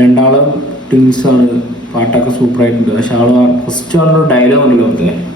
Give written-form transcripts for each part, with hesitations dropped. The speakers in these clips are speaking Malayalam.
രണ്ടാളും ട്വിൻസാണ്. പാട്ടൊക്കെ സൂപ്പറായിട്ടുണ്ട്. പക്ഷെ ആള് ഫസ്റ്റ് ആളൊരു ഡയലോഗ് ഉണ്ടല്ലോ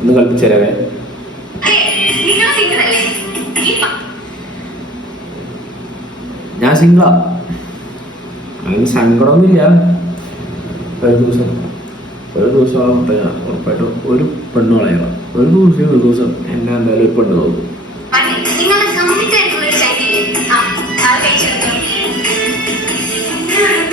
ഒന്ന് കളിപ്പിച്ചേരവേ. ഞാൻ സിംഗിളാ, അതിന് സങ്കടമൊന്നുമില്ല. ഒരു ദിവസം ഞാൻ ഉറപ്പായിട്ടും ഒരു പെണ്ണ് കളയണം. ഒരു ദിവസം എന്നെ എന്തായാലും ഒരു പെണ്ണ് തോന്നും.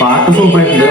പാട്ട് സൂപ്പറായിട്ടുണ്ട്.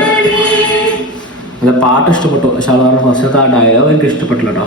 അല്ല പാട്ട് ഇഷ്ടപ്പെട്ടു. പക്ഷെ അതാണ് ഫസ്റ്റത്തെ ആ ഡയലോഗ് എനിക്ക് ഇഷ്ടപ്പെട്ടില്ല കേട്ടോ.